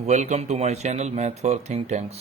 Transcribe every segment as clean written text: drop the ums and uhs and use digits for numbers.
Welcome to my channel math for think tanks.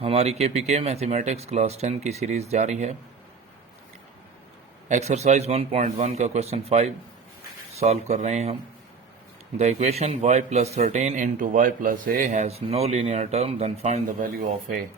हमारी KPK mathematics class 10 की series जारी है। एक्सरसाइज 1.1 का क्वेश्चन 5 सॉल्व कर रहे हैं हम। The equation y plus 13 into y plus a has no linear term, then find the value of a.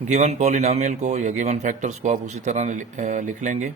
Given polynomial को या गिवन फैक्टर्स को आप उसी तरह लिख लेंगे।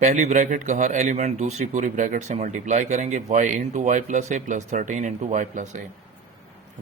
पहली ब्रैकेट का हर एलिमेंट दूसरी पूरी ब्रैकेट से मल्टीप्लाई करेंगे, y into y plus a plus 13 into y plus a.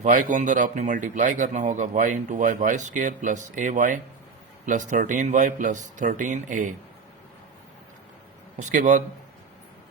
y को अंदर आपने मल्टीप्लाई करना होगा, y into y y square plus a y plus 13y plus 13a। उसके बाद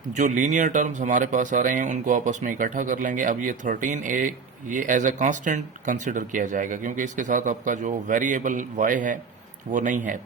जो लीनियर टर्म्स हमारे पास आ रहे हैं उनको आपस में इकट्ठा कर लेंगे। अब ये 13a ये एज अ कांस्टेंट कंसिडर किया जाएगा क्योंकि इसके साथ आपका जो वेरिएबल y है वो नहीं है।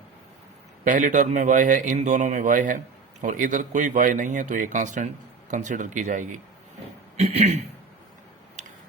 पहली टर्म में y है, इन दोनों में y है और इधर कोई y नहीं है, तो ये कांस्टेंट कंसिडर की जाएगी।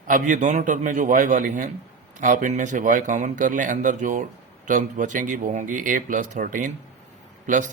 अब ये दोनों टर्में जो y वाली हैं, आप इनमें से y कॉमन कर लें। अंदर जो टर्म्स बचेंगी वो होंगी a प्लस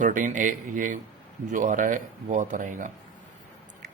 13a, ये जो आ रहा है वो आता रहेगा।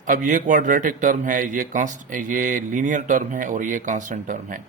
अब ये क्वाड्रेटिक टर्म है, ये लीनियर टर्म है और ये कांस्टेंट टर्म है।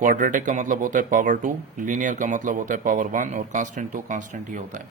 क्वाड्रेटिक का मतलब होता है पावर 2, लीनियर का मतलब होता है पावर 1 और कांस्टेंट तो कांस्टेंट ही होता है।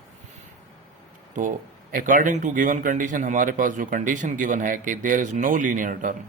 तो अकॉर्डिंग टू गिवन कंडीशन हमारे पास जो कंडीशन गिवन है कि there is no linear term,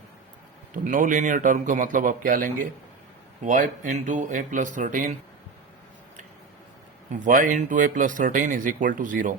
तो नो लीनियर टर्म का मतलब आप क्या लेंगे, y into a plus 13 is equal to 0।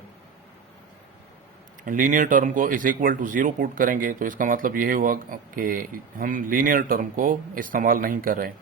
Linear term को इज इक्वल टू 0 पुट करेंगे तो इसका मतलब यह हुआ कि हम लीनियर टर्म को इस्तेमाल नहीं कर रहे।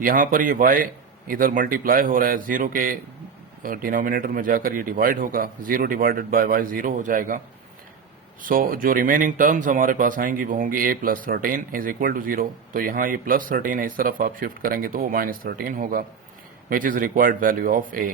यहाँ पर ये y इधर मल्टीप्लाई हो रहा है, 0 के डिनोमिनेटर में जाकर ये डिवाइड होगा, 0 डिवाइडेड बाय y 0 हो जाएगा। सो जो रिमेनिंग टर्म्स हमारे पास आएंगी वो होंगी a plus 13 is equal to 0। तो यहाँ ये प्लस 13 है, इस तरफ आप शिफ्ट करेंगे तो वो माइनस 13 होगा, which is required value of a।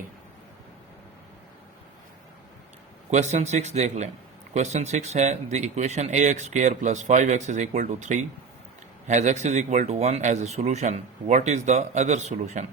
Question 6 देख लें। क्वेश्चन 6 है the equation ax square plus 5x is equal to 3 has x is equal to 1 as a solution, what is the other solution.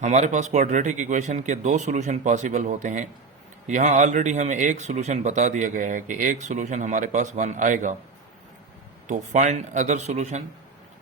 हमारे पास quadratic equation के दो solution possible होते हैं। यहाँ ऑलरेडी हमें एक सोल्यूशन बता दिया गया है कि एक सोल्यूशन हमारे पास 1 आएगा, तो फाइंड अदर सोल्यूशन,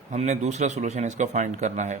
हमने दूसरा सोल्यूशन इसका फाइंड करना है।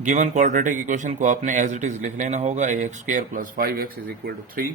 गिवन क्वाड्रेटिक इक्वेशन को आपने एज इट इज लिख लेना होगा, ax square plus 5x is equal to 3।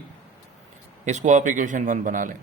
इसको आप इक्वेशन 1 बना लें।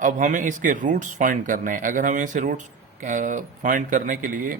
अब हमें इसके रूट्स फाइंड करने हैं। अगर हमें इसे रूट्स फाइंड करने के लिए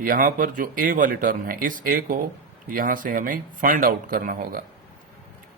यहाँ पर जो a वाली टर्म है, इस a को यहाँ से हमें फाइंड आउट करना होगा।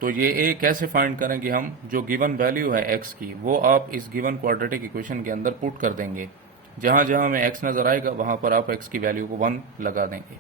तो ये a कैसे फाइंड करेंगे हम, जो गिवन वैल्यू है x की वो आप इस गिवन क्वाड्रेटिक इक्वेशन के अंदर पुट कर देंगे। जहाँ जहाँ हमें x नज़र आएगा वहाँ पर आप x की वैल्यू को 1 लगा देंगे।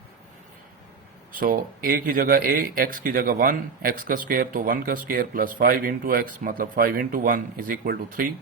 सो a की जगह a, x की जगह 1, x का स्क्वायर तो 1 का स्क्वायर प्लस 5 इंटू एक्स मतलब 5 इंटू 1 इज इक्वल टू 3।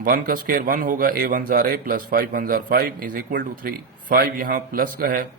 1 का स्क्वायर 1 होगा, a 1 जार a प्लस 5 1 जार 5 इज इक्वल टू 3। 5 यहाँ प्लस का है,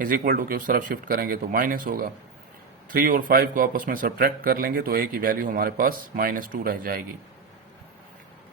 इज इक्वल टू के उस तरफ शिफ्ट करेंगे तो माइनस होगा। 3 और 5 को आपस में सब्ट्रैक्ट कर लेंगे तो a की वैल्यू हमारे पास -2 रह जाएगी।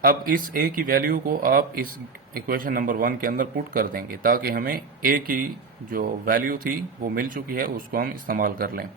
अब इस a की वैल्यू को आप इस इक्वेशन नंबर 1 के अंदर पुट कर देंगे ताकि हमें a की जो वैल्यू थी वो मिल चुकी है, उसको हम इस्तेमाल कर लें।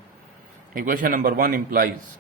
इक्वेशन नंबर 1 इम्प्लाइज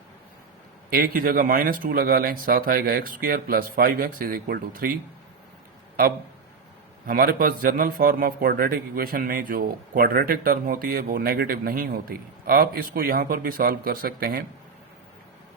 a की जगह -2 लगा लें, साथ आएगा x square plus 5x is equal to 3। अब हमारे पास general form of quadratic equation में जो क्वाड्रेटिक टर्म होती है वो नेगेटिव नहीं होती। आप इसको यहाँ पर भी सॉल्व कर सकते हैं,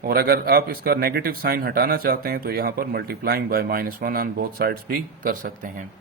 और अगर आप इसका नेगेटिव साइन हटाना चाहते हैं तो यहाँ पर multiplying by -1 on both sides भी कर सकते हैं।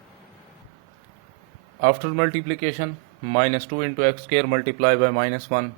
After multiplication -2 into x square multiply by -1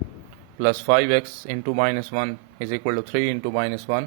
plus 5x into -1 is equal to 3 into -1।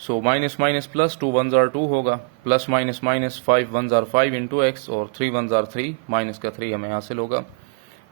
So minus minus plus 2 1 जार 2 होगा, प्लस माइनस माइनस 5 1 जार 5 इंटू एक्स और 3 1 जार 3, माइनस का 3 हमें हासिल होगा।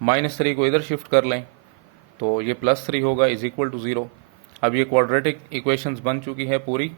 -3 को इधर शिफ्ट कर लें तो ये +3 होगा इज इक्वल टू 0। अब ये क्वाड्रेटिक इक्वेशंस बन चुकी है पूरी,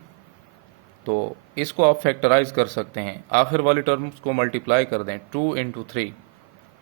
तो इसको आप फैक्टराइज कर सकते हैं। आखिर वाली टर्म्स को मल्टीप्लाई कर दें, 2 इंटू 3,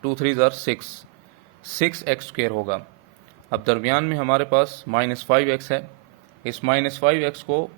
2 3 जार 6x स्क्वायर होगा। अब दरमियान में हमारे पास -5x है। इस -5x को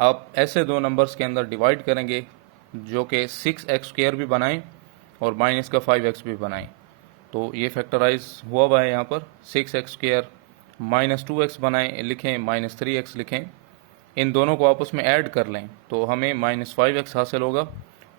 आप ऐसे दो नंबर्स के अंदर डिवाइड करेंगे जो कि 6x स्क्वायर भी बनाएं और माइनस का 5x भी बनाएं, तो ये फैक्टराइज हुआ है यहाँ पर। 6x स्क्वायर -2x बनाएं, लिखें, -3x लिखें, इन दोनों को आपस में ऐड कर लें तो हमें -5x हासिल होगा,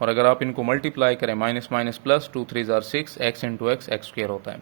और अगर आप इनको मल्टीप्लाई करें माइनस माइनस प्लस, 2 3 ज़ार 6, x into x x square होता है।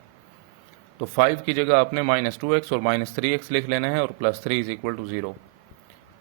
तो 5 की जगह आपने -2x और -3x लिख लेना है, और +3 इज इक्वल टू 0।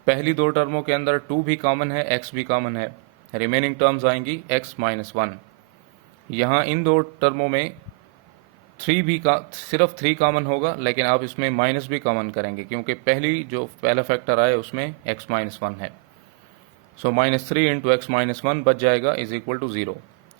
पहली दो टर्मों के अंदर 2 भी कॉमन है, x भी कॉमन है, रिमेनिंग टर्म्स आएंगी x - 1। यहाँ इन दो टर्मों में 3 भी सिर्फ 3 कॉमन होगा, लेकिन आप इसमें माइनस भी कॉमन करेंगे क्योंकि पहला फैक्टर आया उसमें x - 1 है। सो -3 इंटू एक्स - 1 बच जाएगा इज इक्वल टू 0।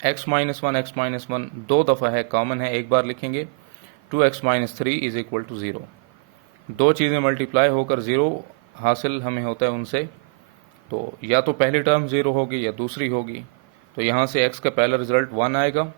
x - 1 दो दफ़ा है, कॉमन है, एक बार लिखेंगे। 2x - 3 is equal to 0। दो चीज़ें मल्टीप्लाई होकर 0 हासिल हमें होता है उनसे, तो या तो पहली टर्म 0 होगी या दूसरी होगी। तो यहाँ से x का पहला रिजल्ट 1 आएगा,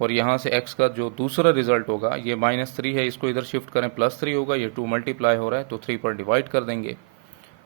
और यहाँ से x का जो दूसरा रिजल्ट होगा, ये -3 है, इसको इधर शिफ्ट करें, +3 होगा, ये 2 मल्टीप्लाई हो रहा है तो 3 पर डिवाइड कर देंगे।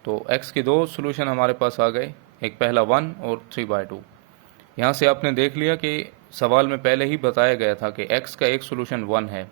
तो x के दो सोल्यूशन हमारे पास आ गए, एक पहला 1 और 3/2। यहाँ से आपने देख लिया कि सवाल में पहले ही बताया गया था कि x का एक सोल्यूशन 1 है,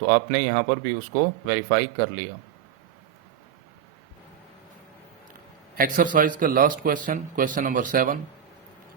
तो आपने यहाँ पर भी उसको वेरीफाई कर लिया। एक्सरसाइज का last question, question number 7,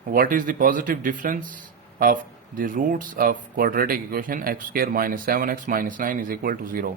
what is the positive difference of the roots of quadratic equation x² - 7x - 9 is equal to 0।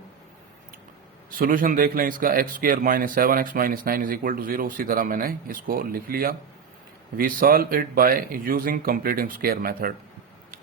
Solution देख लें इसका, x² - 7x - 9 is equal to 0। उसी तरह मैंने इसको लिख लिया। We solve it by using completing square method.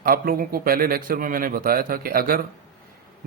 आप लोगों को पहले लेक्चर में मैंने बताया था कि अगर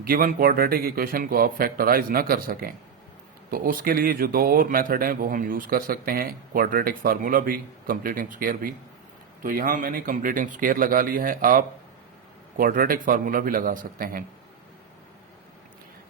गिवन क्वाड्रेटिक इक्वेशन को आप फैक्टराइज न कर सकें तो उसके लिए जो दो और मेथड हैं वो हम यूज़ कर सकते हैं, क्वाड्रेटिक फार्मूला भी, कंप्लीटिंग स्क्वायर भी। तो यहाँ मैंने कंप्लीटिंग स्क्वायर लगा लिया है, आप क्वाड्रेटिक फार्मूला भी लगा सकते हैं।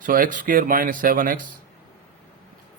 सो x² - 7x,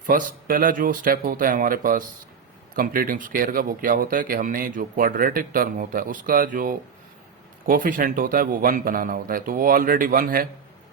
फर्स्ट पहला जो स्टेप होता है हमारे पास कंप्लीटिंग स्क्वायर का, वो क्या होता है कि हमने जो क्वाड्रेटिक टर्म होता है उसका जो कोफिशिएंट होता है वो 1 बनाना होता है। तो वो ऑलरेडी 1 है,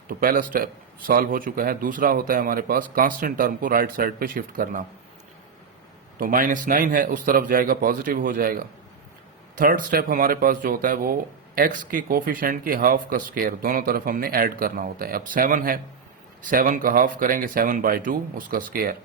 तो पहला स्टेप सॉल्व हो चुका है। दूसरा होता है हमारे पास कांस्टेंट टर्म को राइट साइड पे शिफ्ट करना, तो -9 है, उस तरफ जाएगा, पॉजिटिव हो जाएगा। थर्ड स्टेप हमारे पास जो होता है वो x के कोफिशिएंट के हाफ का स्क्वायर दोनों तरफ हमने ऐड करना होता है। अब 7 है, 7 का हाफ करेंगे 7/2, उसका स्क्वायर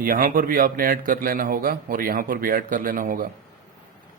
यहाँ पर भी आपने ऐड कर लेना होगा और यहाँ पर भी ऐड कर लेना होगा।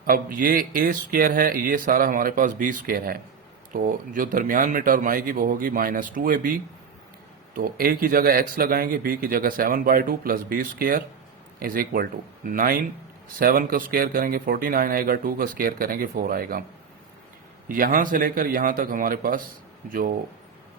अब ये a² है, ये सारा हमारे पास b² है, तो जो दरमियान में टर्म आएगी वो होगी -2ab। तो a की जगह x लगाएंगे, b की जगह 7/2 plus b² is equal to 9। 7 का स्क्वायर करेंगे 49 आएगा, 2 का स्क्वायर करेंगे 4 आएगा। यहाँ से लेकर यहाँ तक हमारे पास जो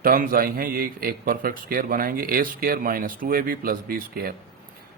टर्म्स आई हैं ये एक परफेक्ट स्क्वायर बनाएंगे, a² - 2ab प्लस b²।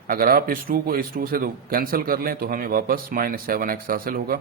अगर आप इस 2 को इस 2 से तो कैंसिल कर लें तो हमें वापस -7x हासिल होगा।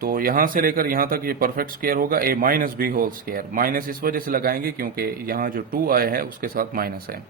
तो यहाँ से लेकर यहाँ तक ये परफेक्ट स्क्वायर होगा, a - b whole square. Minus इस वजह से लगाएंगे क्योंकि यहाँ जो 2 आया है उसके साथ माइनस है।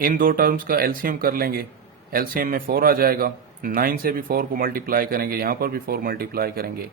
इन दो टर्म्स का एलसीएम कर लेंगे, एलसीएम में 4 आ जाएगा। 9 से भी 4 को मल्टीप्लाई करेंगे, यहाँ पर भी 4 मल्टीप्लाई करेंगे,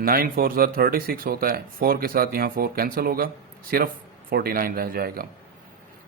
9 4 ज़ार 36 होता है, 4 के साथ यहाँ 4 कैंसिल होगा, सिर्फ 49 रह जाएगा।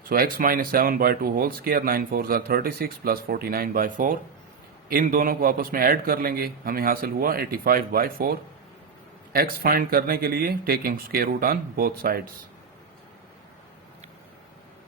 सो x - 7/2 होल स्क्वायर, 9 4 ज़ार 36 प्लस 49/4, इन दोनों को आपस में ऐड कर लेंगे, हमें हासिल हुआ 85/4। x फाइंड करने के लिए taking square root on both sides,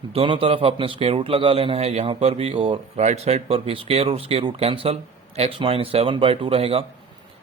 दोनों तरफ आपने स्क्वायर रूट लगा लेना है, यहाँ पर भी और राइट साइड पर भी। स्क्वायर और स्क्वायर रूट कैंसल, x - 7/2 रहेगा।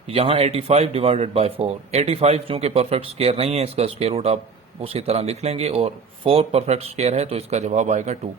यहाँ 85/4, 85 चूँकि परफेक्ट स्क्वायर नहीं है, इसका स्क्वायर रूट आप उसी तरह लिख लेंगे, और 4 परफेक्ट स्क्वायर है तो इसका जवाब आएगा 2।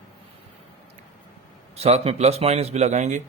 साथ में प्लस माइनस भी लगाएंगे।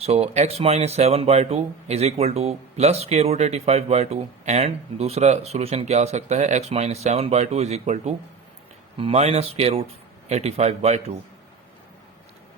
So x - 7/2 is equal to plus square root 85/2, and दूसरा सोल्यूशन क्या आ सकता है, x - 7/2 is equal to minus square root 85/2।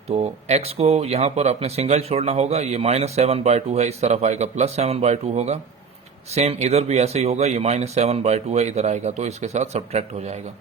तो x को यहाँ पर अपने सिंगल छोड़ना होगा, ये -7/2 है, इस तरफ आएगा +7/2 होगा। सेम इधर भी ऐसे ही होगा, ये -7/2 है, इधर आएगा तो इसके साथ सब्ट्रैक्ट हो जाएगा।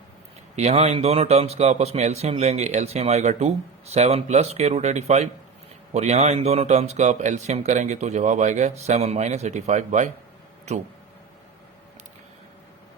यहाँ इन दोनों टर्म्स का आपस में एलसीएम लेंगे, एलसीएम आएगा 2, 7 प्लस स्क्वायर रूट 85, और यहाँ इन दोनों टर्म्स का आप एलसीएम करेंगे तो जवाब आएगा 7 - 85/2।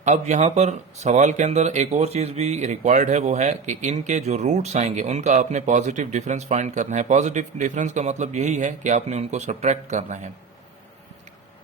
अब यहाँ पर सवाल के अंदर एक और चीज़ भी रिक्वायर्ड है, वो है कि इनके जो रूट्स आएंगे उनका आपने पॉजिटिव डिफरेंस फाइंड करना है। पॉजिटिव डिफरेंस का मतलब यही है कि आपने उनको सब्ट्रैक्ट करना है।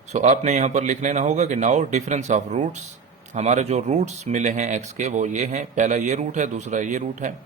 सो आपने यहाँ पर लिख लेना होगा कि नाउ डिफरेंस ऑफ रूट्स, हमारे जो रूट्स मिले हैं x के वो ये हैं, पहला ये रूट है, दूसरा ये रूट है।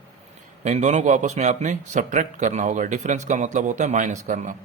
तो इन दोनों को आपस में आपने सब्ट्रैक्ट करना होगा। डिफरेंस का मतलब होता है माइनस करना।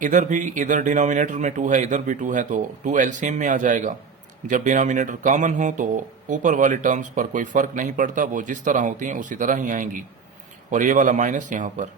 इधर डिनोमिनेटर में 2 है, इधर भी 2 है, तो 2 एलसीएम में आ जाएगा। जब डिनोमिनेटर कॉमन हो तो ऊपर वाली टर्म्स पर कोई फर्क नहीं पड़ता, वो जिस तरह होती हैं उसी तरह ही आएंगी, और ये वाला माइनस यहाँ पर।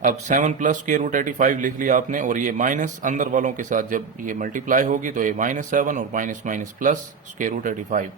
अब 7 प्लस स्क्वायर रूट 85 लिख लिया आपने, और ये माइनस अंदर वालों के साथ जब ये मल्टीप्लाई होगी तो ये -7 और minus minus plus square root 85।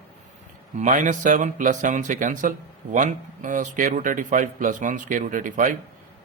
-7 plus 7 से cancel, 1 square root 85 plus 1 square root 85,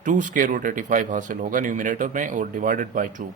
2 square root 85 हासिल होगा न्यूमिनेटर में, और डिवाइडेड बाई 2।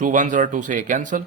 2 1 ज़रा 2 से कैंसिल,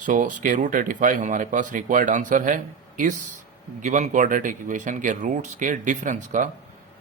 सो स्क्वायर रूट 85 हमारे पास रिक्वायर्ड आंसर है। इस गिवन क्वाड्रेटिक इक्वेशन के रूट्स के डिफरेंस का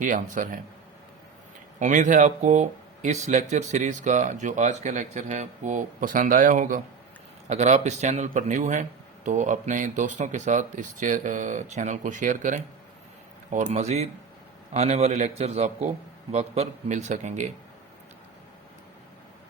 ये आंसर है। उम्मीद है आपको इस लेक्चर सीरीज़ का जो आज का लेक्चर है वो पसंद आया होगा। अगर आप इस चैनल पर न्यू हैं तो अपने दोस्तों के साथ इस चैनल को शेयर करें, और मज़ीद आने वाले लेक्चर्स आपको वक्त पर मिल सकेंगे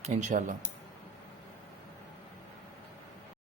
इंशाल्लाह।